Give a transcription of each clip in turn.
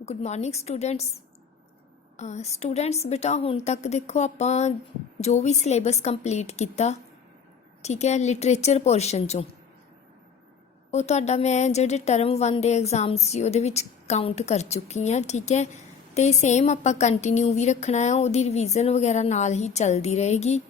Good morning students ਬੇਟਾ ਹੁਣ ਤੱਕ ਦੇਖੋ ਆਪਾਂ ਜੋ ਵੀ ਸਿਲੇਬਸ ਕੰਪਲੀਟ ਕੀਤਾ ਠੀਕ ਹੈ ਲਿਟਰੇਚਰ ਪੋਰਸ਼ਨ ਚੋਂ ਉਹ ਤੁਹਾਡਾ ਮੈਂ ਜਿਹੜੇ ਟਰਮ 1 ਦੇ ਐਗਜ਼ਾਮ ਸੀ ਉਹਦੇ ਵਿੱਚ ਕਾਊਂਟ ਕਰ ਚੁੱਕੀ ਹਾਂ ਠੀਕ ਹੈ ਤੇ ਸੇਮ ਆਪਾਂ ਕੰਟੀਨਿਊ ਵੀ ਰੱਖਣਾ ਹੈ ਉਹਦੀ ਰਿਵੀਜ਼ਨ ਵਗੈਰਾ ਨਾਲ ਹੀ ਚੱਲਦੀ ਰਹੇਗੀ।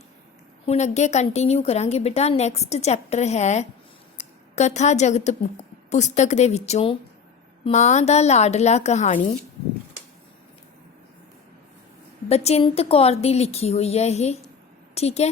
ਹੁਣ ਅੱਗੇ ਕੰਟੀਨਿਊ ਕਰਾਂਗੇ ਬੇਟਾ। ਨੈਕਸਟ ਚੈਪਟਰ ਹੈ ਕਥਾ ਜਗਤ ਪੁਸਤਕ ਦੇ ਵਿੱਚੋਂ ਮਾਂ ਦਾ ਲਾਡਲਾ ਕਹਾਣੀ ਬਚਿੰਤ ਕੌਰ ਦੀ ਲਿਖੀ ਹੋਈ ਹੈ ਇਹ ਠੀਕ ਹੈ।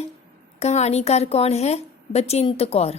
ਕਹਾਣੀਕਾਰ ਕੌਣ ਹੈ? ਬਚਿੰਤ ਕੌਰ।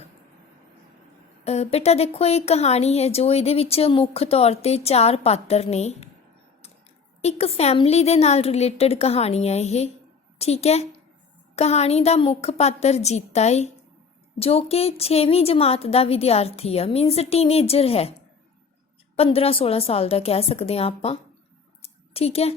ਬੇਟਾ ਦੇਖੋ ਇਹ ਕਹਾਣੀ ਹੈ ਜੋ ਇਹਦੇ ਵਿੱਚ ਮੁੱਖ ਤੌਰ ਤੇ 4 ਪਾਤਰ ਨੇ। ਇੱਕ ਫੈਮਿਲੀ ਦੇ ਨਾਲ ਰਿਲੇਟਡ ਕਹਾਣੀ ਹੈ ਇਹ ਠੀਕ ਹੈ। ਕਹਾਣੀ ਦਾ ਮੁੱਖ ਪਾਤਰ ਜੀਤਾ ਹੈ ਜੋ ਕਿ 6ਵੀਂ ਜਮਾਤ ਦਾ ਵਿਦਿਆਰਥੀ ਆ ਮੀਨਸ ਟੀਨੇਜਰ ਹੈ 15-16 ਸਾਲ ਦਾ ਕਹਿ ਸਕਦੇ ਹਾਂ ਆਪਾਂ ਠੀਕ ਹੈ।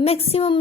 ਮੈਕਸੀਮਮ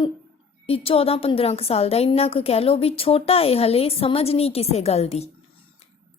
14-15 ਸਾਲ ਦਾ ਇੰਨਾ ਕੁ ਕਹਿ ਲਓ ਵੀ ਛੋਟਾ ਹੈ ਹਲੇ ਸਮਝ ਨਹੀਂ ਕਿਸੇ ਗੱਲ ਦੀ।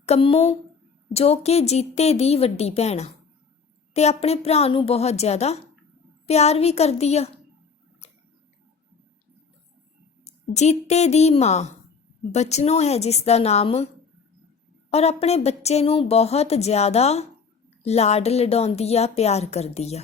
ਕੰਮੋ ਜੋ ਕਿ ਜੀਤੇ ਦੀ ਵੱਡੀ ਭੈਣ ਆ ਤੇ ਆਪਣੇ ਭਰਾ ਨੂੰ ਬਹੁਤ ਜ਼ਿਆਦਾ ਪਿਆਰ ਵੀ ਕਰਦੀ ਆ। ਜੀਤੇ ਦੀ ਮਾਂ ਬਚਨੋ ਹੈ ਜਿਸ ਦਾ ਨਾਮ ਔਰ ਆਪਣੇ ਬੱਚੇ ਨੂੰ ਬਹੁਤ ਜ਼ਿਆਦਾ ਲਾਡ ਲਡਾਉਂਦੀ ਆ ਪਿਆਰ ਕਰਦੀ ਆ।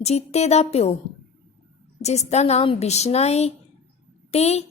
ਜੀਤੇ ਦਾ ਪਿਓ ਜਿਸ ਦਾ ਨਾਮ ਬਿਸ਼ਨਾ ਹੈ ਤੇ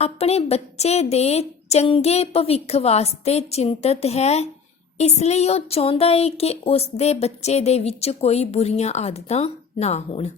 ਆਪਣੇ ਬੱਚੇ ਦੇ ਚੰਗੇ ਭਵਿੱਖ ਵਾਸਤੇ ਚਿੰਤਤ ਹੈ ਇਸ ਲਈ ਉਹ ਚਾਹੁੰਦਾ ਹੈ ਕਿ ਉਸ ਦੇ ਬੱਚੇ ਦੇ ਵਿੱਚ ਕੋਈ ਬੁਰੀਆਂ ਆਦਤਾਂ ਨਾ ਹੋਣ।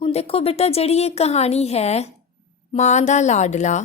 ਹੁਣ ਦੇਖੋ ਬੇਟਾ ਜਿਹੜੀ ਇਹ ਕਹਾਣੀ ਹੈ ਮਾਂ ਦਾ ਲਾਡਲਾ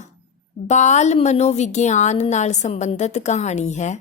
ਬਾਲ ਮਨੋਵਿਗਿਆਨ ਨਾਲ ਸੰਬੰਧਿਤ ਕਹਾਣੀ ਹੈ।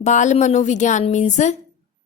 ਬਾਲ ਮਨੋਵਿਗਿਆਨ ਮੀਨਸ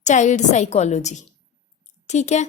ਚਾਈਲਡ ਸਾਈਕੋਲੋਜੀ ਠੀਕ ਹੈ।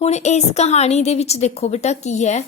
ਹੁਣ ਇਸ ਕਹਾਣੀ ਦੇ ਵਿੱਚ ਦੇਖੋ ਬੇਟਾ ਕੀ ਹੈ।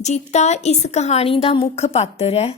ਜੀਤਾ ਇਸ ਕਹਾਣੀ ਦਾ ਮੁੱਖ ਪਾਤਰ ਹੈ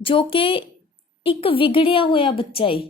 ਜੋ ਕਿ ਇੱਕ ਵਿਗੜਿਆ ਹੋਇਆ ਬੱਚਾ ਹੈ।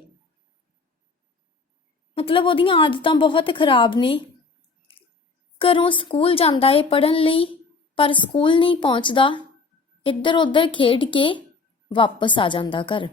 ਮਤਲਬ ਉਹਦੀਆਂ ਆਦਤਾਂ ਬਹੁਤ ਖਰਾਬ ਨੇ। ਘਰੋਂ ਸਕੂਲ ਜਾਂਦਾ ਹੈ ਪੜ੍ਹਨ ਲਈ ਪਰ ਸਕੂਲ ਨਹੀਂ ਪਹੁੰਚਦਾ ਇੱਧਰ ਉੱਧਰ ਖੇਡ ਕੇ ਵਾਪਸ ਆ ਜਾਂਦਾ ਘਰ।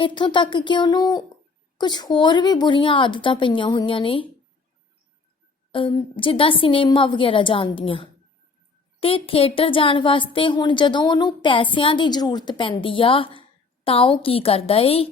ਇੱਥੋਂ ਤੱਕ ਕਿ ਉਹਨੂੰ ਕੁਝ ਹੋਰ ਵੀ ਬੁਰੀਆਂ ਆਦਤਾਂ ਪਈਆਂ ਹੋਈਆਂ ਨੇ ਜਿੱਦਾਂ ਸਿਨੇਮਾ ਵਗੈਰਾ ਜਾਣ ਦੀਆਂ ਤੇ ਥੀਏਟਰ ਜਾਣ ਵਾਸਤੇ ਹੁਣ ਜਦੋਂ ਉਹਨੂੰ ਪੈਸਿਆਂ ਦੀ ਜ਼ਰੂਰਤ ਪੈਂਦੀ ਆ ਤਾਂ ਉਹ ਕੀ ਕਰਦਾ ਏ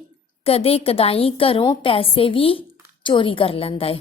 ਕਦੇ ਕਦਾਈ ਘਰੋਂ ਪੈਸੇ ਵੀ ਚੋਰੀ ਕਰ ਲੈਂਦਾ ਏ।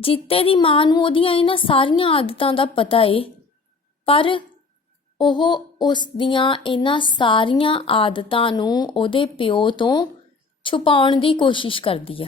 ਜੀਤੇ ਦੀ ਮਾਂ ਨੂੰ ਉਹਦੀਆਂ ਇਹਨਾਂ ਸਾਰੀਆਂ ਆਦਤਾਂ ਦਾ ਪਤਾ ਏ ਪਰ ਉਹ ਉਸ ਦੀਆਂ ਇਹਨਾਂ ਸਾਰੀਆਂ ਆਦਤਾਂ ਨੂੰ ਉਹਦੇ ਪਿਓ ਤੋਂ ਛੁਪਾਉਣ ਦੀ ਕੋਸ਼ਿਸ਼ ਕਰਦੀ ਆ।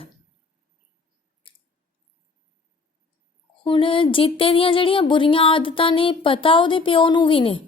ਹੁਣ ਜੀਤੇ ਦੀਆਂ ਜਿਹੜੀਆਂ ਬੁਰੀਆਂ ਆਦਤਾਂ ਨੇ ਪਤਾ ਉਹਦੇ ਪਿਓ ਨੂੰ ਵੀ ਨੇ।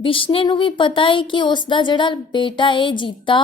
ਬਿਸ਼ਨੇ ਨੂੰ ਵੀ ਪਤਾ ਹੈ ਕਿ ਉਸ ਦਾ ਜਿਹੜਾ ਬੇਟਾ ਏ ਜੀਤਾ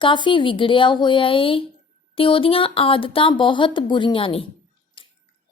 ਕਾਫੀ ਵਿਗੜਿਆ ਹੋਇਆ ਏ ਤੇ ਉਹਦੀਆਂ ਆਦਤਾਂ ਬਹੁਤ ਬੁਰੀਆਂ ਨੇ।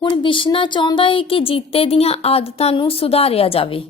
ਹੁਣ ਬਿਸ਼ਨਾ ਚਾਹੁੰਦਾ ਹੈ ਕਿ ਜੀਤੇ ਦੀਆਂ ਆਦਤਾਂ ਨੂੰ ਸੁਧਾਰਿਆ ਜਾਵੇ।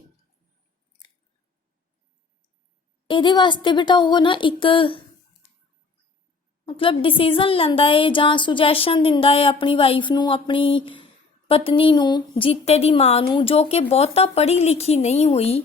ਇਹਦੇ ਵਾਸਤੇ ਬੇਟਾ ਉਹ ਨਾ ਇੱਕ ਮਤਲਬ ਡਿਸੀਜ਼ਨ ਲੈਂਦਾ ਏ ਜਾਂ ਸੁਜੈਸ਼ਨ ਦਿੰਦਾ ਏ ਆਪਣੀ ਵਾਈਫ ਨੂੰ ਆਪਣੀ ਪਤਨੀ ਨੂੰ ਜੀਤੇ ਦੀ ਮਾਂ ਨੂੰ ਜੋ ਕਿ ਬਹੁਤਾ ਪੜ੍ਹੀ ਲਿਖੀ ਨਹੀਂ ਹੋਈ।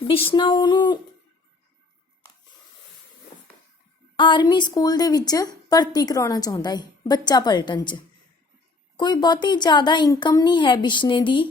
ਬਿਸ਼ਨਾ ਉਹਨੂੰ ਆਰਮੀ ਸਕੂਲ ਦੇ ਵਿੱਚ ਭਰਤੀ ਕਰਾਉਣਾ ਚਾਹੁੰਦਾ ਏ ਬੱਚਾ ਪਲਟਨ 'ਚ। ਕੋਈ ਬਹੁਤੀ ਜ਼ਿਆਦਾ ਇਨਕਮ ਨਹੀਂ ਹੈ ਬਿਸ਼ਨੇ ਦੀ।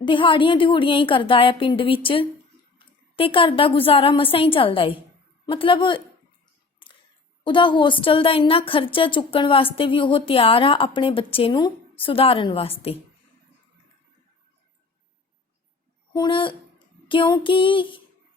ਦਿਹਾੜੀਆਂ ਹੀ ਕਰਦਾ ਆ ਪਿੰਡ ਵਿੱਚ ਤੇ ਘਰ ਦਾ ਗੁਜ਼ਾਰਾ ਮਸਾਂ ਹੀ ਚੱਲਦਾ ਏ। ਮਤਲਬ ਉਹਦਾ ਹੋਸਟਲ ਦਾ ਇੰਨਾ ਖਰਚਾ ਚੁੱਕਣ ਵਾਸਤੇ ਵੀ ਉਹ ਤਿਆਰ ਆ ਆਪਣੇ ਬੱਚੇ ਨੂੰ ਸੁਧਾਰਨ ਵਾਸਤੇ। ਹੁਣ ਕਿਉਂਕਿ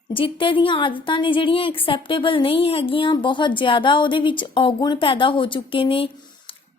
ਜੀਤੇ ਦੀਆਂ ਆਦਤਾਂ ਨੇ ਜਿਹੜੀਆਂ ਐਕਸੈਪਟੇਬਲ ਨਹੀਂ ਹੈਗੀਆਂ ਬਹੁਤ ਜ਼ਿਆਦਾ ਉਹਦੇ ਵਿੱਚ ਔਗੁਣ ਪੈਦਾ ਹੋ ਚੁੱਕੇ ਨੇ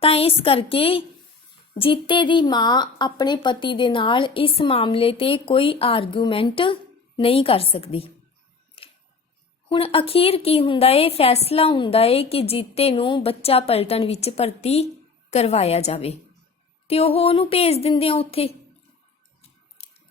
ਤਾਂ ਇਸ ਕਰਕੇ ਜੀਤੇ ਦੀ ਮਾਂ ਆਪਣੇ ਪਤੀ ਦੇ ਨਾਲ ਇਸ ਮਾਮਲੇ ਤੇ ਕੋਈ ਆਰਗੂਮੈਂਟ ਨਹੀਂ ਕਰ ਸਕਦੀ। ਹੁਣ ਅਖੀਰ ਕੀ ਹੁੰਦਾ ਏ ਫੈਸਲਾ ਹੁੰਦਾ ਏ ਕਿ ਜੀਤੇ ਨੂੰ ਬੱਚਾ ਪਲਟਨ ਵਿੱਚ ਭਰਤੀ ਕਰਵਾਇਆ ਜਾਵੇ ਤੇ ਉਹ ਉਹਨੂੰ ਭੇਜ ਦਿੰਦੇ ਆ ਉੱਥੇ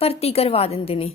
ਭਰਤੀ ਕਰਵਾ ਦਿੰਦੇ ਨੇ।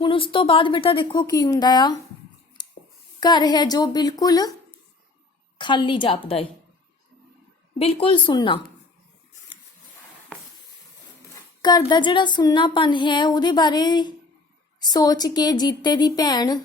ਹੁਣ ਉਸ ਤੋਂ ਬਾਅਦ ਬੇਟਾ ਦੇਖੋ ਕੀ ਹੁੰਦਾ ਆ। ਘਰ ਹੈ ਜੋ ਬਿਲਕੁਲ ਖਾਲੀ ਜਾਪਦਾ ਏ ਬਿਲਕੁਲ ਸੁੰਨਾ। ਘਰ ਦਾ ਜਿਹੜਾ ਸੁੰਨਾਪਨ ਹੈ ਉਹਦੇ ਬਾਰੇ ਸੋਚ ਕੇ ਜੀਤੇ ਦੀ ਭੈਣ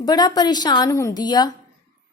ਬੜਾ ਪਰੇਸ਼ਾਨ ਹੁੰਦੀ ਆ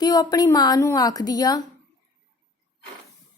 ਤੇ ਉਹ ਆਪਣੀ ਮਾਂ ਨੂੰ ਆਖਦੀ ਆ,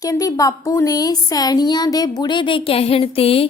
ਕਹਿੰਦੀ ਬਾਪੂ ਨੇ ਸੈਣੀਆਂ ਦੇ ਬੁੜੇ ਦੇ ਕਹਿਣ ਤੇ,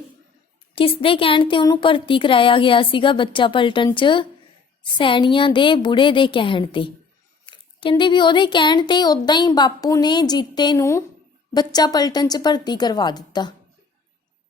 ਕਿਸ ਦੇ ਕਹਿਣ ਤੇ ਉਹਨੂੰ ਭਰਤੀ ਕਰਾਇਆ ਗਿਆ ਸੀਗਾ ਬੱਚਾ ਪਲਟਨ 'ਚ? ਸੈਣੀਆਂ ਦੇ ਬੁੜੇ ਦੇ ਕਹਿਣ ਤੇ। ਕਹਿੰਦੀ ਵੀ ਉਹਦੇ ਕਹਿਣ ਤੇ ਉਦਾਂ ਹੀ ਬਾਪੂ ਨੇ ਜੀਤੇ ਨੂੰ ਬੱਚਾ ਪਲਟਨ 'ਚ ਭਰਤੀ ਕਰਵਾ ਦਿੱਤਾ।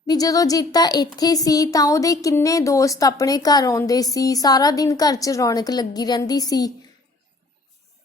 ਵੀ ਜਦੋਂ ਜੀਤਾ ਇੱਥੇ ਸੀ ਤਾਂ ਉਹਦੇ ਕਿੰਨੇ ਦੋਸਤ ਆਪਣੇ ਘਰ ਆਉਂਦੇ ਸੀ, ਸਾਰਾ ਦਿਨ ਘਰ 'ਚ ਰੌਣਕ ਲੱਗੀ ਰਹਿੰਦੀ ਸੀ।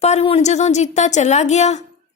ਪਰ ਹੁਣ ਜਦੋਂ ਜੀਤਾ ਚਲਾ ਗਿਆ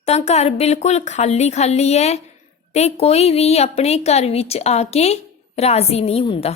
ਤਾਂ ਘਰ ਬਿਲਕੁਲ ਖਾਲੀ ਖਾਲੀ ਹੈ ਤੇ ਕੋਈ ਵੀ ਆਪਣੇ ਘਰ ਵਿੱਚ ਆ ਕੇ ਰਾਜ਼ੀ ਨਹੀਂ ਹੁੰਦਾ।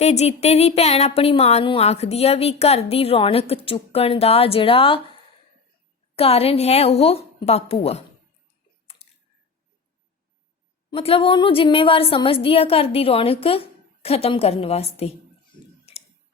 ਤੇ ਜੀਤੇ ਦੀ ਭੈਣ ਆਪਣੀ ਮਾਂ ਨੂੰ ਆਖਦੀ ਆ ਵੀ ਘਰ ਦੀ ਰੌਣਕ ਚੁੱਕਣ ਦਾ ਜਿਹੜਾ ਕਾਰਨ ਹੈ ਉਹ ਬਾਪੂ ਆ। ਮਤਲਬ ਉਹਨੂੰ ਜ਼ਿੰਮੇਵਾਰ ਸਮਝਦੀ ਆ ਘਰ ਦੀ ਰੌਣਕ ਖਤਮ ਕਰਨ ਵਾਸਤੇ।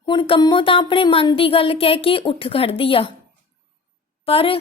ਹੁਣ ਕੰਮੋਂ ਤਾਂ ਆਪਣੇ ਮਨ ਦੀ ਗੱਲ ਕਹਿ ਕੇ ਉੱਠ ਖੜਦੀ ਆ, ਪਰ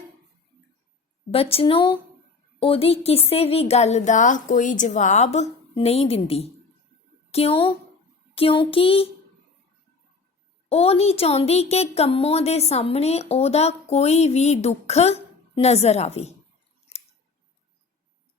ਬਚਨੋਂ ਉਹਦੀ ਕਿਸੇ ਵੀ ਗੱਲ ਦਾ ਕੋਈ ਜਵਾਬ ਨਹੀਂ ਦਿੰਦੀ। ਕਿਉਂ? ਕਿਉਂਕਿ ਉਹ ਨਹੀਂ ਚਾਹੁੰਦੀ ਕਿ ਕੰਮੋਂ ਦੇ ਸਾਹਮਣੇ ਉਹਦਾ ਕੋਈ ਵੀ ਦੁੱਖ ਨਜ਼ਰ ਆਵੇ।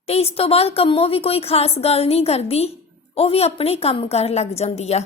ਤੇ ਇਸ ਤੋਂ ਬਾਅਦ ਕੰਮੋਂ ਵੀ ਕੋਈ ਖਾਸ ਗੱਲ ਨਹੀਂ ਕਰਦੀ, ਉਹ ਵੀ ਆਪਣੇ ਕੰਮ ਕਰਨ ਲੱਗ ਜਾਂਦੀ ਆ।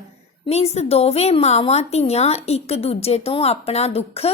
ਮੀਨਸ ਦੋਵੇਂ ਮਾਵਾਂ ਧੀਆਂ ਇੱਕ ਦੂਜੇ ਤੋਂ ਆਪਣਾ ਦੁੱਖ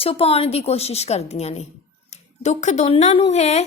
ਛੁਪਾਉਣ ਦੀ ਕੋਸ਼ਿਸ਼ ਕਰਦੀਆਂ ਨੇ। ਦੁੱਖ ਦੋਨਾਂ ਨੂੰ ਹੈ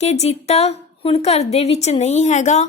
ਕਿ ਜੀਤਾ ਹੁਣ ਘਰ ਦੇ ਵਿੱਚ ਨਹੀਂ ਹੈਗਾ,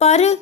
ਪਰ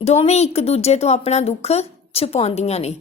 ਦੋਵੇਂ ਇੱਕ ਦੂਜੇ ਤੋਂ ਆਪਣਾ ਦੁੱਖ ਛੁਪਾਉਂਦੀਆਂ ਨੇ।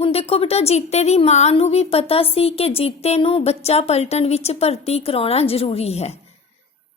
ਹੁਣ ਦੇਖੋ ਬੇਟਾ, ਜੀਤੇ ਦੀ ਮਾਂ ਨੂੰ ਵੀ ਪਤਾ ਸੀ ਕਿ ਜੀਤੇ ਨੂੰ ਬੱਚਾ ਪਲਟਨ ਵਿੱਚ ਭਰਤੀ ਕਰਾਉਣਾ ਜ਼ਰੂਰੀ ਹੈ।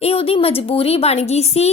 ਇਹ ਉਹਦੀ ਮਜਬੂਰੀ ਬਣ ਗਈ ਸੀ।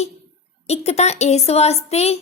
ਇੱਕ ਤਾਂ ਇਸ ਵਾਸਤੇ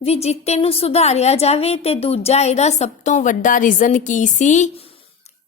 ਵੀ ਜੀਤੇ ਨੂੰ ਸੁਧਾਰਿਆ ਜਾਵੇ, ਤੇ ਦੂਜਾ ਇਹਦਾ ਸਭ ਤੋਂ ਵੱਡਾ ਰੀਜ਼ਨ ਕੀ ਸੀ?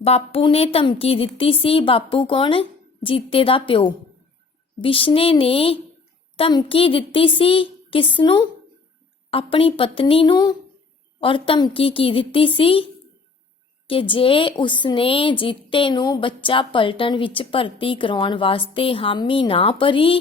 ਬਾਪੂ ਨੇ ਧਮਕੀ ਦਿੱਤੀ ਸੀ। ਬਾਪੂ ਕੌਣ? ਜੀਤੇ ਦਾ ਪਿਓ ਬਿਸ਼ਨੇ ਨੇ ਧਮਕੀ ਦਿੱਤੀ ਸੀ। ਕਿਸ ਨੂੰ? ਆਪਣੀ ਪਤਨੀ ਨੂੰ। ਔਰ ਧਮਕੀ ਕੀ ਦਿੱਤੀ ਸੀ ਕਿ ਜੇ ਉਸਨੇ ਜੀਤੇ ਨੂੰ ਬੱਚਾ ਪਲਟਨ ਵਿੱਚ ਭਰਤੀ ਕਰਾਉਣ ਵਾਸਤੇ ਹਾਮੀ ਨਾ ਭਰੀ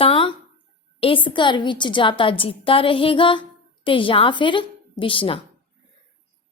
ਤਾਂ ਇਸ ਘਰ ਵਿੱਚ ਜਾਂ ਤਾਂ ਜੀਤਾ ਰਹੇਗਾ ਤੇ ਜਾਂ ਫਿਰ ਬਿਸ਼ਨਾ।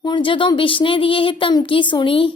ਹੁਣ ਜਦੋਂ ਬਿਸ਼ਨੇ ਦੀ ਇਹ ਧਮਕੀ ਸੁਣੀ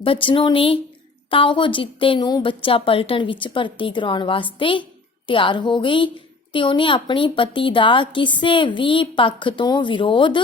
ਬਚਨੋਂ ਨੇ, ਤਾਂ ਉਹ ਜੀਤੇ ਨੂੰ ਬੱਚਾ ਪਲਟਨ ਵਿੱਚ ਭਰਤੀ ਕਰਾਉਣ ਵਾਸਤੇ ਤਿਆਰ ਹੋ ਗਈ ਤੇ ਉਹਨੇ ਆਪਣੀ ਪਤੀ ਦਾ ਕਿਸੇ ਵੀ ਪੱਖ ਤੋਂ ਵਿਰੋਧ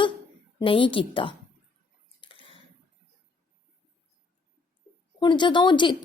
ਨਹੀਂ ਕੀਤਾ। ਹੁਣ ਜਦੋਂ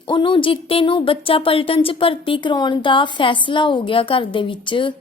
ਉਹਨੂੰ ਜੀਤੇ ਨੂੰ ਬੱਚਾ ਪਲਟਨ 'ਚ ਭਰਤੀ ਕਰਾਉਣ ਦਾ ਫੈਸਲਾ ਹੋ ਗਿਆ ਘਰ ਦੇ ਵਿੱਚ,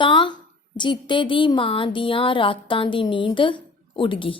ਤਾਂ ਜੀਤੇ ਦੀ ਮਾਂ ਦੀਆਂ ਰਾਤਾਂ ਦੀ ਨੀਂਦ ਉੱਡ ਗਈ।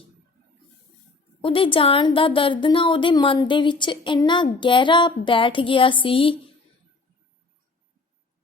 ਉਹਦੇ ਜਾਣ ਦਾ ਦਰਦ ਨਾ ਉਹਦੇ ਮਨ ਦੇ ਵਿੱਚ ਇੰਨਾ ਗਹਿਰਾ ਬੈਠ ਗਿਆ ਸੀ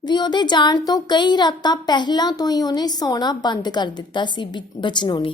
ਵੀ ਉਹਦੇ ਜਾਣ ਤੋਂ ਕਈ ਰਾਤਾਂ ਪਹਿਲਾਂ ਤੋਂ ਹੀ ਉਹਨੇ ਸੌਣਾ ਬੰਦ ਕਰ ਦਿੱਤਾ ਸੀ ਬਚਨੋਂ ਨੇ।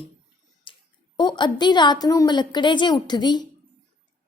ਉਹ ਅੱਧੀ ਰਾਤ ਨੂੰ ਮਲੱਕੜੇ ਜੇ ਉੱਠਦੀ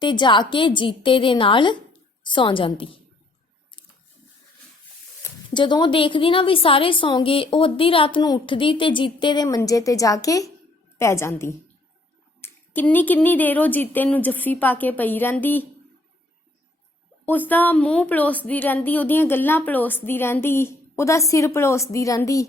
ਤੇ ਜਾ ਕੇ ਜੀਤੇ ਦੇ ਨਾਲ ਸੌਂ ਜਾਂਦੀ। ਜਦੋਂ ਉਹ ਦੇਖਦੀ ਨਾ ਵੀ ਸਾਰੇ ਸੌਂ ਗਏ, ਉਹ ਅੱਧੀ ਰਾਤ ਨੂੰ ਉੱਠਦੀ ਤੇ ਜੀਤੇ ਦੇ ਮੰਜੇ ਤੇ ਜਾ ਕੇ ਪੈ ਜਾਂਦੀ। ਕਿੰਨੀ ਕਿੰਨੀ ਦੇਰ ਉਹ ਜੀਤੇ ਨੂੰ ਜੱਫੀ ਪਾ ਕੇ ਪਈ ਰਹਿੰਦੀ, ਉਸਦਾ ਮੂੰਹ ਪਲੋਸਦੀ ਰਹਿੰਦੀ, ਉਹਦੀਆਂ ਗੱਲਾਂ ਪਲੋਸਦੀ ਰਹਿੰਦੀ, ਉਹਦਾ ਸਿਰ ਪਲੋਸਦੀ ਰਹਿੰਦੀ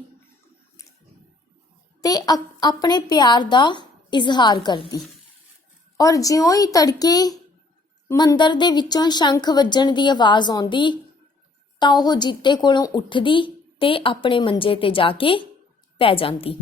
ਤੇ ਆਪਣੇ ਪਿਆਰ ਦਾ ਇਜ਼ਹਾਰ ਕਰਦੀ। ਔਰ ਜਿਉਂ ਹੀ ਤੜਕੇ ਮੰਦਰ ਦੇ ਵਿੱਚੋਂ ਸ਼ੰਖ ਵੱਜਣ ਦੀ ਆਵਾਜ਼ ਆਉਂਦੀ ਤਾਂ ਉਹ ਜੀਤੇ ਕੋਲੋਂ ਉੱਠਦੀ ਤੇ ਆਪਣੇ ਮੰਜੇ ਤੇ ਜਾ ਕੇ ਪੈ ਜਾਂਦੀ।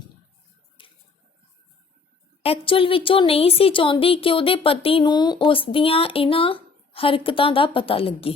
ਐਕਚੁਅਲ ਵਿੱਚ ਉਹ ਨਹੀਂ ਸੀ ਚਾਹੁੰਦੀ ਕਿ ਉਹਦੇ ਪਤੀ ਨੂੰ ਉਸ ਦੀਆਂ ਇਹਨਾਂ ਹਰਕਤਾਂ ਦਾ ਪਤਾ ਲੱਗੇ,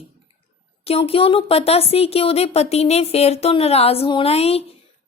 ਕਿਉਂਕਿ ਉਹਨੂੰ ਪਤਾ ਸੀ ਕਿ ਉਹਦੇ ਪਤੀ ਨੇ ਫੇਰ ਤੋਂ ਨਾਰਾਜ਼ ਹੋਣਾ ਏ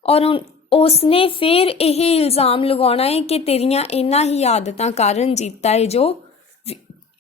ਔਰ ਉਸਨੇ ਫੇਰ ਇਹ ਇਲਜ਼ਾਮ ਲਗਾਉਣਾ ਏ ਕਿ ਤੇਰੀਆਂ ਇਹਨਾਂ ਹੀ ਆਦਤਾਂ ਕਾਰਨ ਜੀਤਾ ਏ ਜੋ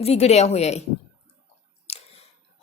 ਵਿਗੜਿਆ ਹੋਇਆ ਏ।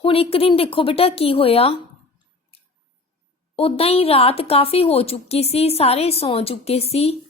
ਹੁਣ ਇੱਕ ਦਿਨ ਦੇਖੋ ਬੇਟਾ ਕੀ ਹੋਇਆ। ਉਦਾਂ ਹੀ ਰਾਤ ਕਾਫੀ ਹੋ ਚੁੱਕੀ ਸੀ, ਸਾਰੇ ਸੌਂ ਚੁੱਕੇ ਸੀ।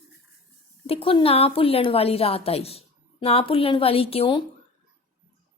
ਦੇਖੋ ਨਾ ਭੁੱਲਣ ਵਾਲੀ ਰਾਤ ਆਈ। ਨਾ ਭੁੱਲਣ ਵਾਲੀ ਕਿਉਂ?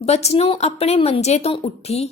ਬਚਨੋਂ ਆਪਣੇ ਮੰਜੇ ਤੋਂ ਉੱਠੀ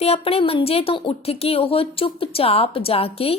ਤੇ ਆਪਣੇ ਮੰਜੇ ਤੋਂ ਉੱਠ ਕੇ ਉਹ ਚੁੱਪਚਾਪ ਜਾ ਕੇ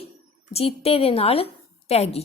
ਜੀਤੇ ਦੇ ਨਾਲ ਪੈ ਗਈ।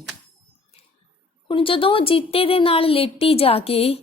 ਹੁਣ ਜਦੋਂ ਜੀਤੇ ਦੇ ਨਾਲ ਲੇਟੀ ਜਾ ਕੇ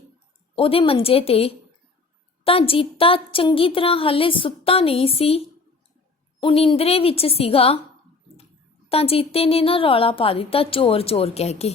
ਉਹਦੇ ਮੰਜੇ ਤੇ, ਤਾਂ ਜੀਤਾ ਚੰਗੀ ਤਰ੍ਹਾਂ ਹਾਲੇ ਸੁੱਤਾ ਨਹੀਂ ਸੀ, ਉਹ ਨੀਂਦਰੇ ਵਿੱਚ ਸੀਗਾ। ਤਾਂ ਜੀਤੇ ਨੇ ਨਾ ਰੌਲਾ ਪਾ ਦਿੱਤਾ ਚੋਰ ਚੋਰ ਕਹਿ ਕੇ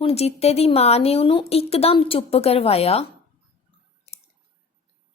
ਹੁਣ ਜੀਤੇ ਦੀ ਮਾਂ ਨੇ ਉਹਨੂੰ ਇੱਕਦਮ ਚੁੱਪ ਕਰਵਾਇਆ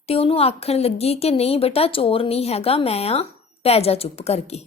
ਤੇ ਉਹਨੂੰ ਆਖਣ ਲੱਗੀ ਕਿ ਨਹੀਂ ਬੇਟਾ, ਚੋਰ ਨਹੀਂ ਹੈਗਾ ਮੈਂ ਆ, ਪੈ ਜਾ ਚੁੱਪ ਕਰਕੇ।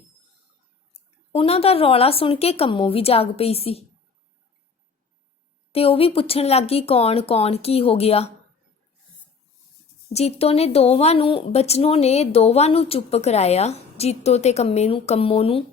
ਉਹਨਾਂ ਦਾ ਰੌਲਾ ਸੁਣ ਕੇ ਕੰਮੋ ਵੀ ਜਾਗ ਪਈ ਸੀ ਤੇ ਉਹ ਵੀ ਪੁੱਛਣ ਲੱਗੀ ਕੌਣ ਕੌਣ, ਕੀ ਹੋ ਗਿਆ। ਜੀਤੋ ਨੇ ਬਚਨੋਂ ਨੇ ਦੋਵਾਂ ਨੂੰ ਚੁੱਪ ਕਰਾਇਆ, ਜੀਤੋ ਤੇ ਕੰਮੋ ਨੂੰ,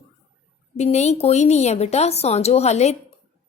ਵੀ ਨਹੀਂ ਕੋਈ ਨਹੀਂ ਹੈ ਬੇਟਾ, ਸੌਂ ਜਾਓ, ਹਾਲੇ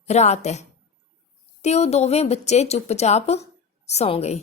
ਰਾਤ ਹੈ। ਤੇ ਉਹ ਦੋਵੇਂ ਬੱਚੇ ਚੁੱਪਚਾਪ ਸੌਂ ਗਏ।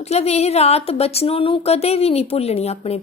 ਮਤਲਬ ਇਹ ਰਾਤ ਬਚਨੋਂ ਨੂੰ ਕਦੇ ਵੀ ਨਹੀਂ ਭੁੱਲਣੀ ਆਪਣੇ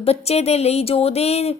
ਬੱਚੇ ਦੇ ਲਈ, ਜੋ ਉਹਦੇ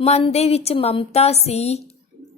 ਮਨ ਦੇ ਵਿੱਚ ਮਮਤਾ ਸੀ,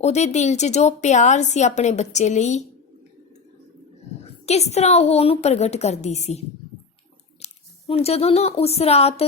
ਉਹਦੇ ਦਿਲ 'ਚ ਜੋ ਪਿਆਰ ਸੀ ਆਪਣੇ ਬੱਚੇ ਲਈ, ਕਿਸ ਤਰ੍ਹਾਂ ਉਹ ਉਹਨੂੰ ਪ੍ਰਗਟ ਕਰਦੀ ਸੀ। ਹੁਣ ਜਦੋਂ ਨਾ ਉਸ ਰਾਤ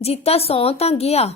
ਜੀਤਾ ਸੌਂ ਤਾਂ ਗਿਆ,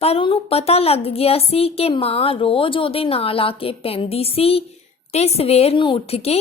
ਪਰ ਉਹਨੂੰ ਪਤਾ ਲੱਗ ਗਿਆ ਸੀ ਕਿ ਮਾਂ ਰੋਜ਼ ਉਹਦੇ ਨਾਲ ਆ ਕੇ ਪੈਂਦੀ ਸੀ ਤੇ ਸਵੇਰ ਨੂੰ ਉੱਠ ਕੇ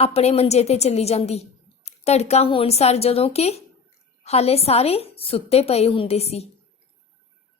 ਆਪਣੇ ਮੰਜੇ ਤੇ ਚਲੀ ਜਾਂਦੀ, ਤੜਕਾ ਹੋਣ ਸਾਰ, ਜਦੋਂ ਕਿ ਹਾਲੇ ਸਾਰੇ ਸੁੱਤੇ ਪਏ ਹੁੰਦੇ ਸੀ।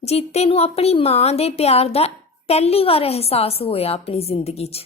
ਜੀਤੇ ਨੂੰ ਆਪਣੀ ਮਾਂ ਦੇ ਪਿਆਰ ਦਾ ਪਹਿਲੀ ਵਾਰ ਅਹਿਸਾਸ ਹੋਇਆ ਆਪਣੀ ਜ਼ਿੰਦਗੀ 'ਚ,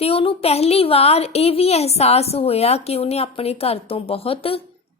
ਤੇ ਉਹਨੂੰ ਪਹਿਲੀ ਵਾਰ ਇਹ ਵੀ ਅਹਿਸਾਸ ਹੋਇਆ ਕਿ ਉਹਨੇ ਆਪਣੇ ਘਰ ਤੋਂ ਬਹੁਤ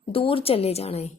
ਦੂਰ ਚਲੇ ਜਾਣਾ ਹੈ।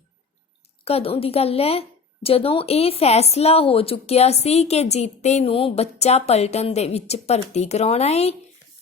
ਕਦੋਂ ਦੀ ਗੱਲ ਹੈ? ਜਦੋਂ ਇਹ ਫੈਸਲਾ ਹੋ ਚੁੱਕਿਆ ਸੀ ਕਿ ਜੀਤੇ ਨੂੰ ਬੱਚਾ ਪਲਟਨ ਦੇ ਵਿੱਚ ਭਰਤੀ ਕਰਾਉਣਾ ਹੈ,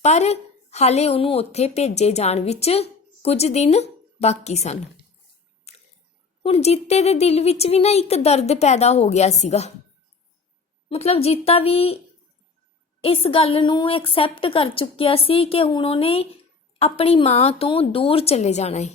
ਪਰ ਹਾਲੇ ਉਹਨੂੰ ਉੱਥੇ ਭੇਜੇ ਜਾਣ ਵਿੱਚ ਕੁਝ ਦਿਨ ਬਾਕੀ ਸਨ। ਹੁਣ ਜੀਤੇ ਦੇ ਦਿਲ ਵਿੱਚ ਵੀ ਨਾ ਇੱਕ ਦਰਦ ਪੈਦਾ ਹੋ ਗਿਆ ਸੀਗਾ। ਮਤਲਬ ਜੀਤਾ ਵੀ ਇਸ ਗੱਲ ਨੂੰ ਐਕਸੈਪਟ ਕਰ ਚੁੱਕਿਆ ਸੀ ਕਿ ਹੁਣ ਉਹਨੇ ਆਪਣੀ ਮਾਂ ਤੋਂ ਦੂਰ ਚਲੇ ਜਾਣਾ ਹੈ।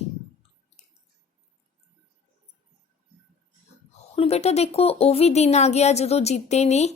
ਹੁਣ ਬੇਟਾ ਦੇਖੋ, ਉਹ ਵੀ ਦਿਨ ਆ ਗਿਆ ਜਦੋਂ ਜੀਤੇ ਨੇ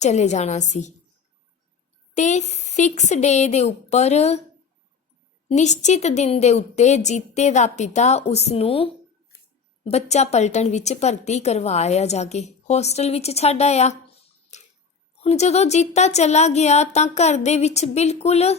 ਚਲੇ ਜਾਣਾ ਸੀ, ਤੇ ਫਿਕਸ ਡੇ ਦੇ ਉੱਪਰ, ਨਿਸ਼ਚਿਤ ਦਿਨ ਦੇ ਉੱਤੇ ਜੀਤੇ ਦਾ ਪਿਤਾ ਉਸ ਨੂੰ ਬੱਚਾ ਪਲਟਣ ਵਿੱਚ ਭਰਤੀ ਕਰਵਾਇਆ, ਜਾ ਕੇ ਹੋਸਟਲ ਵਿੱਚ ਛੱਡ ਆਇਆ। ਹੁਣ ਜਦੋਂ ਜੀਤਾ ਚਲਾ ਗਿਆ ਤਾਂ ਘਰ ਦੇ ਵਿੱਚ ਬਿਲਕੁਲ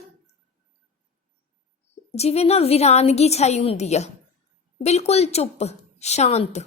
ਜਿਵੇਂ ਨਾ ਵੀਰਾਨਗੀ ਛਾਈ ਹੁੰਦੀ ਆ, ਬਿਲਕੁਲ ਚੁੱਪ, ਸ਼ਾਂਤ,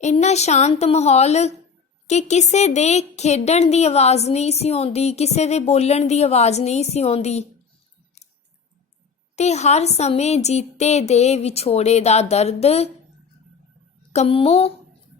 ਇੰਨਾ ਸ਼ਾਂਤ ਮਾਹੌਲ ਕਿ ਕਿਸੇ ਦੇ ਖੇਡਣ ਦੀ ਆਵਾਜ਼ ਨਹੀਂ ਸੀ ਆਉਂਦੀ, ਕਿਸੇ ਦੇ ਬੋਲਣ ਦੀ ਆਵਾਜ਼ ਨਹੀਂ ਸੀ ਆਉਂਦੀ, ਤੇ ਹਰ ਸਮੇਂ ਜੀਤੇ ਦੇ ਵਿਛੋੜੇ ਦਾ ਦਰਦ ਕੰਮੋ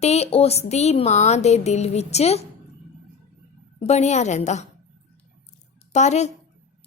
ਤੇ ਉਸ ਦੀ ਮਾਂ ਦੇ ਦਿਲ ਵਿੱਚ ਬਣਿਆ ਰਹਿੰਦਾ। ਪਰ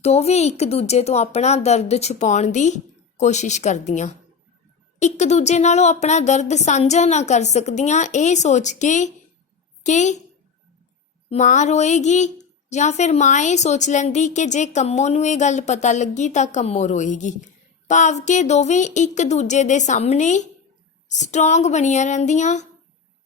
ਦੋਵੇਂ ਇੱਕ ਦੂਜੇ ਤੋਂ ਆਪਣਾ ਦਰਦ ਛੁਪਾਉਣ ਦੀ ਕੋਸ਼ਿਸ਼ ਕਰਦੀਆਂ, ਇੱਕ ਦੂਜੇ ਨਾਲੋਂ ਆਪਣਾ ਦਰਦ ਸਾਂਝਾ ਨਾ ਕਰ ਸਕਦੀਆਂ, ਇਹ ਸੋਚ ਕੇ ਕਿ ਮਾਂ ਰੋਏਗੀ, ਜਾਂ ਫਿਰ ਮਾਂ ਇਹ ਸੋਚ ਲੈਂਦੀ ਕਿ ਜੇ ਕੰਮੋ ਨੂੰ ਇਹ ਗੱਲ ਪਤਾ ਲੱਗੀ ਤਾਂ ਕੰਮੋ ਰੋਏਗੀ। ਭਾਵ ਕਿ ਦੋਵੇਂ ਇੱਕ ਦੂਜੇ ਦੇ ਸਾਹਮਣੇ ਸਟਰੋਂਗ ਬਣੀਆਂ ਰਹਿੰਦੀਆਂ,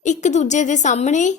ਇੱਕ ਦੂਜੇ ਦੇ ਸਾਹਮਣੇ,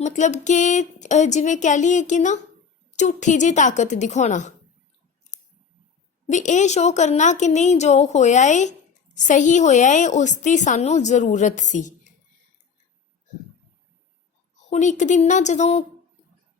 ਮਤਲਬ ਕਿ ਜਿਵੇਂ ਕਹਿ ਲਈਏ ਕਿ ਨਾ ਝੂਠੀ ਜਿਹੀ ਤਾਕਤ ਦਿਖਾਉਣਾ, ਵੀ ਇਹ ਸ਼ੋਅ ਕਰਨਾ ਕਿ ਨਹੀਂ, ਜੋ ਹੋਇਆ ਏ ਸਹੀ ਹੋਇਆ ਏ, ਉਸ ਦੀ ਸਾਨੂੰ ਜ਼ਰੂਰਤ ਸੀ। ਹੁਣ ਇੱਕ ਦਿਨ ਨਾ ਜਦੋਂ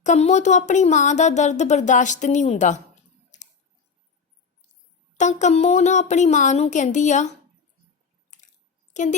ਕੰਮੋ ਤੋਂ ਆਪਣੀ ਮਾਂ ਦਾ ਦਰਦ ਬਰਦਾਸ਼ਤ ਨਹੀਂ ਹੁੰਦਾ, ਤਾਂ ਕੰਮੋ ਨਾ ਆਪਣੀ ਮਾਂ ਨੂੰ ਕਹਿੰਦੀ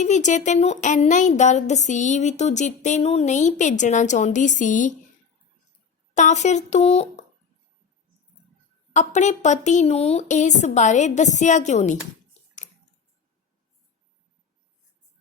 ਵੀ ਜੇ ਤੈਨੂੰ ਇੰਨਾ ਹੀ ਦਰਦ ਸੀ ਵੀ ਤੂੰ ਜੀਤੇ ਨੂੰ ਨਹੀਂ ਭੇਜਣਾ ਚਾਹੁੰਦੀ ਸੀ, ਤਾਂ ਫਿਰ ਤੂੰ ਆਪਣੇ ਪਤੀ ਨੂੰ ਇਸ ਬਾਰੇ ਦੱਸਿਆ ਕਿਉਂ ਨਹੀਂ।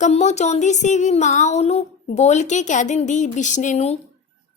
ਕੰਮੋ ਚਾਹੁੰਦੀ ਸੀ ਵੀ ਮਾਂ ਉਹਨੂੰ ਬੋਲ ਕੇ ਕਹਿ ਦਿੰਦੀ ਬਿਸ਼ਨੇ ਨੂੰ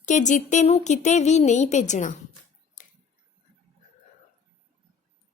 ਕਿ ਜੀਤੇ ਨੂੰ ਕਿਤੇ ਵੀ ਨਹੀਂ ਭੇਜਣਾ,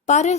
ਪਰ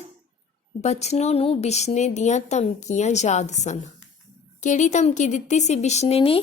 ਬਚਨੋਂ ਨੂੰ ਬਿਸ਼ਨੇ ਦੀਆਂ ਧਮਕੀਆਂ ਯਾਦ ਸਨ। ਕਿਹੜੀ ਧਮਕੀ ਦਿੱਤੀ ਸੀ ਬਿਸ਼ਨੇ ਨੇ?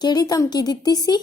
ਕਿਹੜੀ ਧਮਕੀ ਦਿੱਤੀ ਸੀ?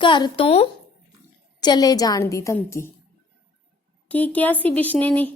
ਘਰ ਤੋਂ ਚਲੇ ਜਾਣ ਦੀ ਧਮਕੀ। ਕੀ ਕਿਹਾ ਸੀ ਬਿਸ਼ਨੇ ਨੇ?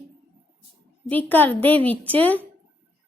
ਵੀ ਘਰ ਦੇ ਵਿੱਚ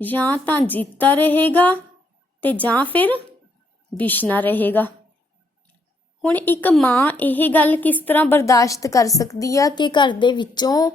ਜਾਂ ਤਾਂ ਜੀਤਾ ਰਹੇਗਾ ਤੇ ਜਾਂ ਫਿਰ ਬਿਸ਼ਨਾ ਰਹੇਗਾ। ਹੁਣ ਇੱਕ ਮਾਂ ਇਹ ਗੱਲ ਕਿਸ ਤਰ੍ਹਾਂ ਬਰਦਾਸ਼ਤ ਕਰ ਸਕਦੀ ਆ ਕਿ ਘਰ ਦੇ ਵਿੱਚੋਂ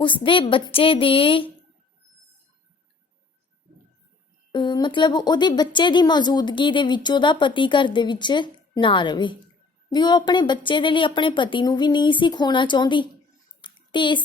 ਉਸਦੇ ਬੱਚੇ ਦੇ ਮਤਲਬ ਉਹਦੇ ਬੱਚੇ ਦੀ ਮੌਜੂਦਗੀ ਦੇ ਵਿੱਚ ਉਹਦਾ ਪਤੀ ਘਰ ਦੇ ਵਿੱਚ ਨਾ ਰਵੇ, ਵੀ ਉਹ ਆਪਣੇ ਬੱਚੇ ਦੇ ਲਈ ਆਪਣੇ ਪਤੀ ਨੂੰ ਵੀ ਨਹੀਂ ਸੀ ਖੋਣਾ ਚਾਹੁੰਦੀ। ਤੇ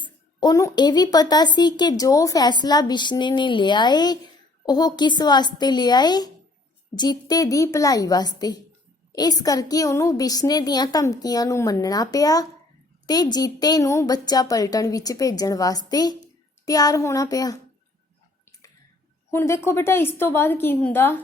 ਉਹਨੂੰ ਇਹ ਵੀ ਪਤਾ ਸੀ ਕਿ ਜੋ ਫੈਸਲਾ ਬਿਸ਼ਨੇ ਨੇ ਲਿਆ ਏ ਉਹ ਕਿਸ ਵਾਸਤੇ ਲਿਆ ਏ, ਜੀਤੇ ਦੀ ਭਲਾਈ ਵਾਸਤੇ। ਇਸ ਕਰਕੇ ਉਹਨੂੰ ਬਿਸ਼ਨੇ ਦੀਆਂ ਧਮਕੀਆਂ ਨੂੰ ਮੰਨਣਾ ਪਿਆ ਤੇ ਜੀਤੇ ਨੂੰ ਬੱਚਾ ਪਲਟਣ ਵਿੱਚ ਭੇਜਣ ਵਾਸਤੇ ਤਿਆਰ ਹੋਣਾ ਪਿਆ। ਹੁਣ ਦੇਖੋ ਬੇਟਾ, ਇਸ ਤੋਂ ਬਾਅਦ ਕੀ ਹੁੰਦਾ,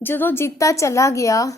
ਜਦੋਂ ਜੀਤਾ ਚਲਾ ਗਿਆ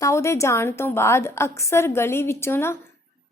ਤਾਂ ਉਹਦੇ ਜਾਣ ਤੋਂ ਬਾਅਦ ਅਕਸਰ ਗਲੀ ਵਿੱਚੋਂ ਨਾ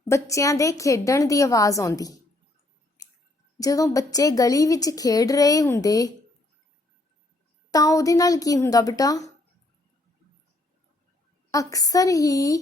ਬੱਚਿਆਂ ਦੇ ਖੇਡਣ ਦੀ ਆਵਾਜ਼ ਆਉਂਦੀ। ਜਦੋਂ ਬੱਚੇ ਗਲੀ ਵਿੱਚ ਖੇਡ ਰਹੇ ਹੁੰਦੇ ਤਾਂ ਉਹਦੇ ਨਾਲ ਕੀ ਹੁੰਦਾ ਬੇਟਾ, ਅਕਸਰ ਹੀ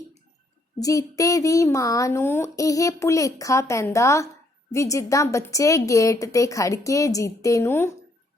ਜੀਤੇ ਦੀ ਮਾਂ ਨੂੰ ਇਹ ਭੁਲੇਖਾ ਪੈਂਦਾ ਵੀ ਜਿੱਦਾਂ ਬੱਚੇ ਗੇਟ ਤੇ ਖੜ ਕੇ ਜੀਤੇ ਨੂੰ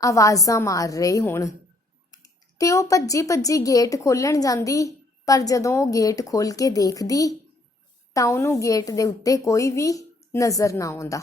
ਆਵਾਜ਼ਾਂ ਮਾਰ ਰਹੇ ਹੋਣ, ਤੇ ਉਹ ਭੱਜੀ ਭੱਜੀ ਗੇਟ ਖੋਲ੍ਹਣ ਜਾਂਦੀ। ਪਰ ਜਦੋਂ ਉਹ ਗੇਟ ਖੋਲ੍ਹ ਕੇ ਦੇਖਦੀ ਤਾਂ ਉਹਨੂੰ ਗੇਟ ਦੇ ਉੱਤੇ ਕੋਈ ਵੀ ਨਜ਼ਰ ਨਾ ਆਉਂਦਾ,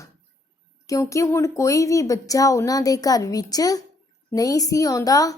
ਕਿਉਂਕਿ ਹੁਣ ਕੋਈ ਵੀ ਬੱਚਾ ਉਹਨਾਂ ਦੇ ਘਰ ਵਿੱਚ ਨਹੀਂ ਸੀ ਆਉਂਦਾ।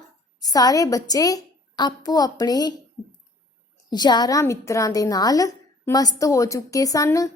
ਸਾਰੇ ਬੱਚੇ ਆਪੋ ਆਪਣੇ ਯਾਰਾਂ ਮਿੱਤਰਾਂ ਦੇ ਨਾਲ ਮਸਤ ਹੋ ਚੁੱਕੇ ਸਨ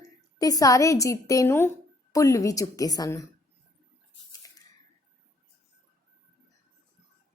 ਤੇ ਸਾਰੇ ਜੀਤੇ ਨੂੰ ਭੁੱਲ ਵੀ ਚੁੱਕੇ ਸਨ।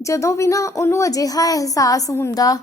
ਜਦੋਂ ਵੀ ਨਾ ਉਹਨੂੰ ਅਜਿਹਾ ਅਹਿਸਾਸ ਹੁੰਦਾ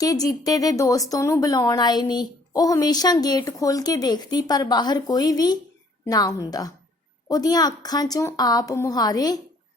ਕਿ ਜੀਤੇ ਦੇ ਦੋਸਤ ਉਹਨੂੰ ਬੁਲਾਉਣ ਆਏ ਨਹੀਂ, ਉਹ ਹਮੇਸ਼ਾ ਗੇਟ ਖੋਲ੍ਹ ਕੇ ਦੇਖਦੀ ਪਰ ਬਾਹਰ ਕੋਈ ਵੀ ਨਾ ਹੁੰਦਾ। ਉਹਦੀਆਂ ਅੱਖਾਂ 'ਚੋਂ ਆਪ ਮੁਹਾਰੇ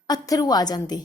ਅੱਥਰੂ ਆ ਜਾਂਦੇ।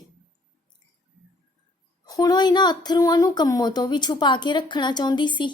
ਹੁਣ ਉਹ ਇਹਨਾਂ ਅੱਥਰੂਆਂ ਨੂੰ ਕੰਮੋਂ ਤੋਂ ਵੀ ਛੁਪਾ ਕੇ ਰੱਖਣਾ ਚਾਹੁੰਦੀ ਸੀ,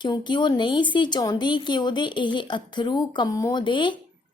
ਕਿਉਂਕਿ ਉਹ ਨਹੀਂ ਸੀ ਚਾਹੁੰਦੀ ਕਿ ਉਹਦੇ ਇਹ ਅੱਥਰੂ ਕੰਮੋਂ ਦੇ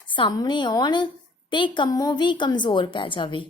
ਸਾਹਮਣੇ ਆਉਣ ਤੇ ਕੰਮੋਂ ਵੀ ਕਮਜ਼ੋਰ ਪੈ ਜਾਵੇ।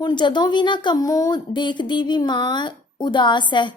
ਹੁਣ ਜਦੋਂ ਵੀ ਨਾ ਕੰਮੋਂ ਦੇਖਦੀ ਵੀ ਮਾਂ ਉਦਾਸ ਹੈ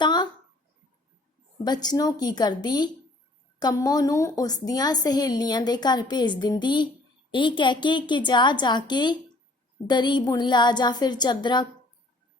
ਤਾਂ ਬਚਨੋਂ ਕੀ ਕਰਦੀ, ਕੰਮੋਂ ਨੂੰ ਉਸ ਦੀਆਂ ਸਹੇਲੀਆਂ ਦੇ ਘਰ ਭੇਜ ਦਿੰਦੀ, ਇਹ ਕਹਿ ਕੇ ਕਿ ਜਾ ਕੇ ਦਰੀ ਬੁਣ ਲਾ ਜਾਂ ਫਿਰ ਚਾਦਰਾਂ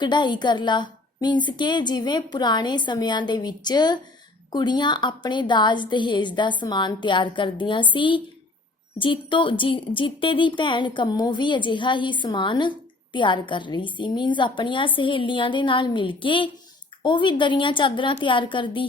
ਕਢਾਈ ਕਰ ਲਾ। ਮੀਨਸ ਕਿ ਜਿਵੇਂ ਪੁਰਾਣੇ ਸਮਿਆਂ ਦੇ ਵਿੱਚ ਕੁੜੀਆਂ ਆਪਣੇ ਦਾਜ ਦਹੇਜ ਦਾ ਸਮਾਨ ਤਿਆਰ ਕਰਦੀਆਂ ਸੀ, ਜੀਤੇ ਦੀ ਭੈਣ ਕੰਮੋਂ ਵੀ ਅਜਿਹਾ ਹੀ ਸਮਾਨ ਤਿਆਰ ਕਰ ਰਹੀ ਸੀ। ਮੀਨਸ ਆਪਣੀਆਂ ਸਹੇਲੀਆਂ ਦੇ ਨਾਲ ਮਿਲ ਕੇ ਉਹ ਵੀ ਦਰੀਆਂ ਚਾਦਰਾਂ ਤਿਆਰ ਕਰਦੀ।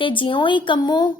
ਤੇ ਜਿਉਂ ਹੀ ਕੰਮੋਂ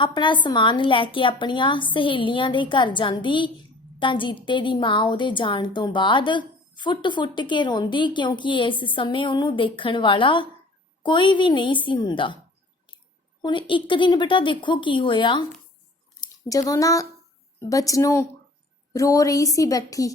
ਆਪਣਾ ਸਮਾਨ ਲੈ ਕੇ ਆਪਣੀਆਂ ਸਹੇਲੀਆਂ ਦੇ ਘਰ ਜਾਂਦੀ ਤਾਂ ਜੀਤੇ ਦੀ ਮਾਂ ਉਹਦੇ ਜਾਣ ਤੋਂ ਬਾਅਦ ਫੁੱਟ ਕੇ ਰੋਂਦੀ, ਕਿਉਂਕਿ ਇਸ ਸਮੇਂ ਉਹਨੂੰ ਦੇਖਣ ਵਾਲਾ ਕੋਈ ਵੀ ਨਹੀਂ ਸੀ ਹੁੰਦਾ। ਹੁਣ ਇੱਕ ਦਿਨ ਬੇਟਾ ਦੇਖੋ ਕੀ ਹੋਇਆ, ਜਦੋਂ ਨਾ ਬਚਨੋਂ ਰੋ ਰਹੀ ਸੀ ਬੈਠੀ।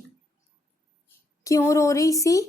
ਕਿਉਂ ਰੋ ਰਹੀ ਸੀ?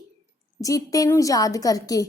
ਜੀਤੇ ਨੂੰ ਯਾਦ ਕਰਕੇ।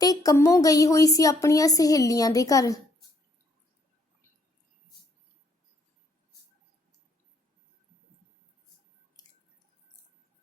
ਤੇ ਕੰਮੋਂ ਗਈ ਹੋਈ ਸੀ ਆਪਣੀਆਂ ਸਹੇਲੀਆਂ ਦੇ ਘਰ।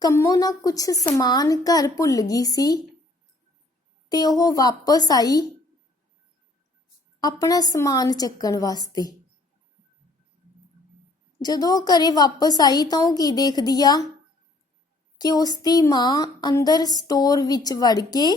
ਕੰਮੋਂ ਨਾ ਕੁਝ ਸਮਾਨ ਘਰ ਭੁੱਲ ਗਈ ਸੀ ਤੇ ਉਹ ਵਾਪਸ ਆਈ ਆਪਣਾ ਸਮਾਨ ਚੱਕਣ ਵਾਸਤੇ। ਜਦੋਂ ਉਹ ਘਰੇ ਵਾਪਸ ਆਈ ਤਾਂ ਉਹ ਕੀ ਦੇਖਦੀ ਆ ਕਿ ਉਸ ਦੀ ਮਾਂ ਅੰਦਰ ਸਟੋਰ ਵਿੱਚ ਵੜ ਕੇ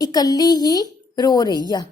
ਇਕੱਲੀ ਹੀ ਰੋ ਰਹੀ ਆ।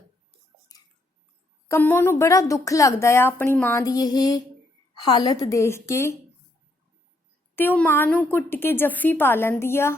ਕੰਮੋਂ ਨੂੰ ਬੜਾ ਦੁੱਖ ਲੱਗਦਾ ਆ ਆਪਣੀ ਮਾਂ ਦੀ ਇਹ ਹਾਲਤ ਦੇਖ ਕੇ, ਤੇ ਉਹ ਮਾਂ ਨੂੰ ਘੁੱਟ ਕੇ ਜੱਫੀ ਪਾ ਲੈਂਦੀ ਆ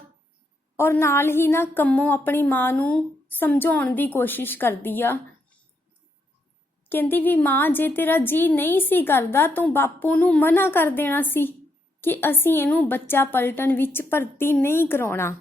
ਔਰ ਨਾਲ ਹੀ ਨਾ ਕੰਮੋਂ ਆਪਣੀ ਮਾਂ ਨੂੰ ਸਮਝਾਉਣ ਦੀ ਕੋਸ਼ਿਸ਼ ਕਰਦੀ ਆ। ਕਹਿੰਦੀ ਵੀ ਮਾਂ, ਜੇ ਤੇਰਾ ਜੀ ਨਹੀਂ ਸੀ ਕਰਦਾ ਤੂੰ ਬਾਪੂ ਨੂੰ ਮਨਾ ਕਰ ਦੇਣਾ ਸੀ ਕਿ ਅਸੀਂ ਇਹਨੂੰ ਬੱਚਾ ਪਲਟਣ ਵਿੱਚ ਭਰਤੀ ਨਹੀਂ ਕਰਾਉਣਾ।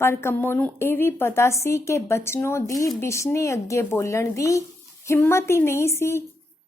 ਪਰ ਕੰਮੋਂ ਨੂੰ ਇਹ ਵੀ ਪਤਾ ਸੀ ਕਿ ਬਚਨੋਂ ਦੀ ਬਿਸ਼ਨੇ ਅੱਗੇ ਬੋਲਣ ਦੀ ਹਿੰਮਤ ਹੀ ਨਹੀਂ ਸੀ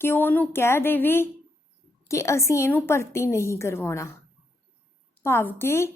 ਕਿ ਉਹ ਉਹਨੂੰ ਕਹਿ ਦੇਵੇ ਕਿ ਅਸੀਂ ਇਹਨੂੰ ਭਰਤੀ ਨਹੀਂ ਕਰਵਾਉਣਾ। ਭਾਵ ਕਿ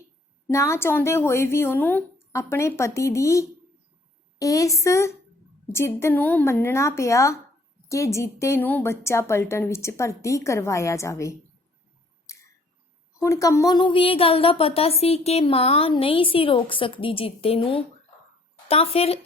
ਨਾ ਚਾਹੁੰਦੇ ਹੋਏ ਵੀ ਉਹਨੂੰ ਆਪਣੇ ਪਤੀ ਦੀ ਇਸ ਜਿੱਦ ਨੂੰ ਮੰਨਣਾ ਪਿਆ ਕਿ ਜੀਤੇ ਨੂੰ ਬੱਚਾ ਪਲਟਣ ਵਿੱਚ ਭਰਤੀ ਕਰਵਾਇਆ ਜਾਵੇ। ਹੁਣ ਕੰਮੋਂ ਨੂੰ ਵੀ ਇਹ ਗੱਲ ਦਾ ਪਤਾ ਸੀ ਕਿ ਮਾਂ ਨਹੀਂ ਸੀ ਰੋਕ ਸਕਦੀ ਜੀਤੇ ਨੂੰ, ਤਾਂ ਫਿਰ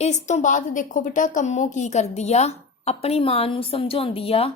ਇਸ ਤੋਂ ਬਾਅਦ ਦੇਖੋ ਬੇਟਾ ਕੰਮੋਂ ਕੀ ਕਰਦੀ ਆ, ਆਪਣੀ ਮਾਂ ਨੂੰ ਸਮਝਾਉਂਦੀ ਆ।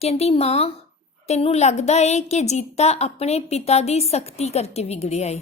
ਕਹਿੰਦੀ ਮਾਂ, ਤੈਨੂੰ ਲੱਗਦਾ ਏ ਕਿ ਜੀਤਾ ਆਪਣੇ ਪਿਤਾ ਦੀ ਸਖਤੀ ਕਰਕੇ ਵਿਗੜਿਆ ਏ,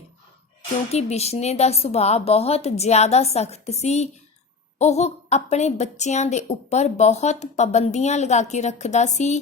ਕਿਉਂਕਿ ਬਿਸ਼ਨੇ ਦਾ ਸੁਭਾਅ ਬਹੁਤ ਜ਼ਿਆਦਾ ਸਖਤ ਸੀ। ਉਹ ਆਪਣੇ ਬੱਚਿਆਂ ਦੇ ਉੱਪਰ ਬਹੁਤ ਪਾਬੰਦੀਆਂ ਲਗਾ ਕੇ ਰੱਖਦਾ ਸੀ।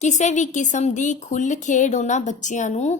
ਕਿਸੇ ਵੀ ਕਿਸਮ ਦੀ ਖੁੱਲ੍ਹ ਖੇਡ ਉਹਨਾਂ ਬੱਚਿਆਂ ਨੂੰ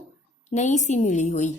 ਨਹੀਂ ਸੀ ਮਿਲੀ ਹੋਈ।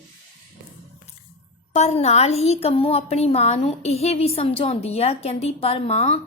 ਪਰ ਨਾਲ ਹੀ ਕੰਮੋਂ ਆਪਣੀ ਮਾਂ ਨੂੰ ਇਹ ਵੀ ਸਮਝਾਉਂਦੀ ਆ, ਕਹਿੰਦੀ ਪਰ ਮਾਂ,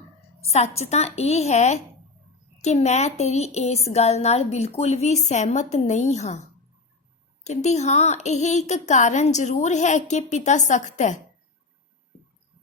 ਸੱਚ ਤਾਂ ਇਹ ਹੈ ਕਿ ਮੈਂ ਤੇਰੀ ਇਸ ਗੱਲ ਨਾਲ ਬਿਲਕੁਲ ਵੀ ਸਹਿਮਤ ਨਹੀਂ ਹਾਂ। ਕਹਿੰਦੀ ਹਾਂ, ਇਹ ਇੱਕ ਕਾਰਨ ਜ਼ਰੂਰ ਹੈ ਕਿ ਪਿਤਾ ਸਖਤ ਹੈ,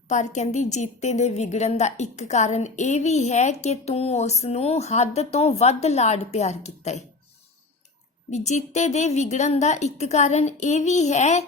ਪਰ ਕਹਿੰਦੀ ਜੀਤੇ ਦੇ ਵਿਗੜਨ ਦਾ ਇੱਕ ਕਾਰਨ ਇਹ ਵੀ ਹੈ ਕਿ ਤੂੰ ਉਸ ਨੂੰ ਹੱਦ ਤੋਂ ਵੱਧ ਲਾਡ ਪਿਆਰ ਕੀਤਾ ਹੈ। ਵੀ ਜੀਤੇ ਦੇ ਵਿਗੜਨ ਦਾ ਇੱਕ ਕਾਰਨ ਇਹ ਵੀ ਹੈ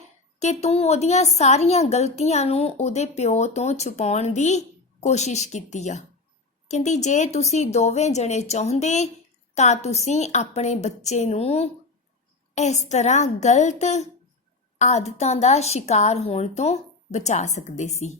ਕਿ ਤੂੰ ਉਹਦੀਆਂ ਸਾਰੀਆਂ ਗਲਤੀਆਂ ਨੂੰ ਉਹਦੇ ਪਿਓ ਤੋਂ ਛੁਪਾਉਣ ਦੀ ਕੋਸ਼ਿਸ਼ ਕੀਤੀ ਆ। ਕਹਿੰਦੀ ਜੇ ਤੁਸੀਂ ਦੋਵੇਂ ਜਣੇ ਚਾਹੁੰਦੇ ਤਾਂ ਤੁਸੀਂ ਆਪਣੇ ਬੱਚੇ ਨੂੰ ਇਸ ਤਰ੍ਹਾਂ ਗਲਤ ਆਦਤਾਂ ਦਾ ਸ਼ਿਕਾਰ ਹੋਣ ਤੋਂ ਬਚਾ ਸਕਦੇ ਸੀ।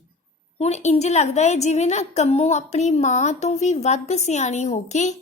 ਹੁਣ ਇੰਜ ਲੱਗਦਾ ਹੈ ਜਿਵੇਂ ਨਾ ਕੰਮੋ ਆਪਣੀ ਮਾਂ ਤੋਂ ਵੀ ਵੱਧ ਸਿਆਣੀ ਹੋ ਕੇ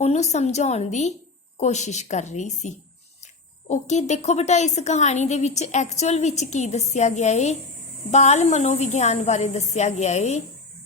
ਉਹਨੂੰ ਸਮਝਾਉਣ ਦੀ ਕੋਸ਼ਿਸ਼ ਕਰ ਰਹੀ ਸੀ। ਓਕੇ, ਦੇਖੋ ਬੇਟਾ ਇਸ ਕਹਾਣੀ ਦੇ ਵਿੱਚ ਐਕਚੁਅਲ ਵਿੱਚ ਕੀ ਦੱਸਿਆ ਗਿਆ ਏ, ਬਾਲ ਮਨੋਵਿਗਿਆਨ ਬਾਰੇ ਦੱਸਿਆ ਗਿਆ ਏ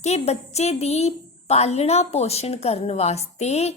ਕਿ ਬੱਚੇ ਦੀ ਪਾਲਣਾ ਪੋਸ਼ਣ ਕਰਨ ਵਾਸਤੇ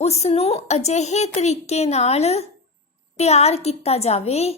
ਉਸ ਨੂੰ ਅਜਿਹੇ ਤਰੀਕੇ ਨਾਲ ਤਿਆਰ ਕੀਤਾ ਜਾਵੇ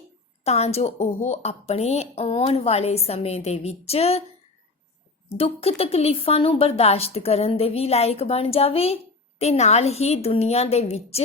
ਤਾਂ ਜੋ ਉਹ ਆਪਣੇ ਆਉਣ ਵਾਲੇ ਸਮੇਂ ਦੇ ਵਿੱਚ ਦੁੱਖ ਤਕਲੀਫਾਂ ਨੂੰ ਬਰਦਾਸ਼ਤ ਕਰਨ ਦੇ ਵੀ ਲਾਇਕ ਬਣ ਜਾਵੇ ਤੇ ਨਾਲ ਹੀ ਦੁਨੀਆ ਦੇ ਵਿੱਚ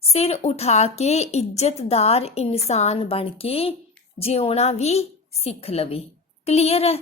ਸਿਰ ਉਠਾ ਕੇ ਇੱਜ਼ਤਦਾਰ ਇਨਸਾਨ ਬਣ ਕੇ ਜਿਉਣਾ ਵੀ ਸਿੱਖ ਲਵੇ। ਕਲੀਅਰ ਹੈ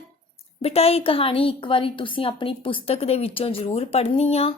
ਬੇਟਾ? ਇਹ ਕਹਾਣੀ ਇੱਕ ਵਾਰੀ ਤੁਸੀਂ ਆਪਣੀ ਪੁਸਤਕ ਦੇ ਵਿੱਚੋਂ ਜ਼ਰੂਰ ਪੜ੍ਹਨੀ ਆ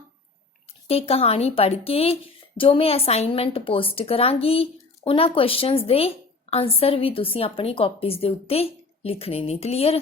ਤੇ ਕਹਾਣੀ ਪੜ੍ਹ ਕੇ ਜੋ ਮੈਂ ਅਸਾਈਨਮੈਂਟ ਪੋਸਟ ਕਰਾਂਗੀ ਉਹਨਾਂ ਕੁਐਸਚਨਸ ਦੇ ਆਨਸਰ ਵੀ ਤੁਸੀਂ ਆਪਣੀ ਕਾਪੀਜ਼ ਦੇ ਉੱਤੇ ਲਿਖਣੇ ਨੇ। ਕਲੀਅਰ?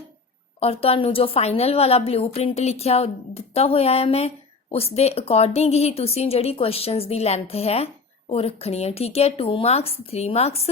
ਔਰ ਤੁਹਾਨੂੰ ਜੋ ਫਾਈਨਲ ਵਾਲਾ ਬਲੂਪ੍ਰਿੰਟ ਲਿਖਿਆ ਦਿੱਤਾ ਹੋਇਆ ਹੈ ਮੈਂ ਉਸ ਦੇ ਅਕੋਰਡਿੰਗ ਹੀ ਤੁਸੀਂ ਜਿਹੜੀ ਕੁਐਸਚਨਸ ਦੀ ਲੈਂਥ ਹੈ ਉਹ ਰੱਖਣੀ ਹੈ। ਠੀਕ ਹੈ? 2 ਮਾਰਕਸ 3 ਮਾਰਕਸ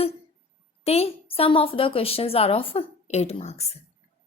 ਤੇ sum of the questions are of 8 marks.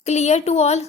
Clear to all?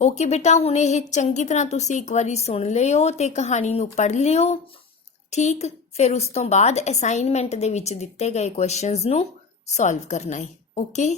Okay ਬੇਟਾ, ਹੁਣ ਇਹ ਚੰਗੀ ਤਰ੍ਹਾਂ ਤੁਸੀਂ ਇੱਕ ਵਾਰੀ ਸੁਣ ਲਿਓ ਤੇ ਕਹਾਣੀ ਨੂੰ ਪੜ੍ਹ ਲਿਓ। ਠੀਕ, ਫਿਰ ਉਸ ਤੋਂ ਬਾਅਦ ਅਸਾਈਨਮੈਂਟ ਦੇ ਵਿੱਚ ਦਿੱਤੇ ਗਏ ਕੁਐਸਚਨਸ ਨੂੰ ਸੋਲਵ ਕਰਨਾ ਹੈ। ਓਕੇ।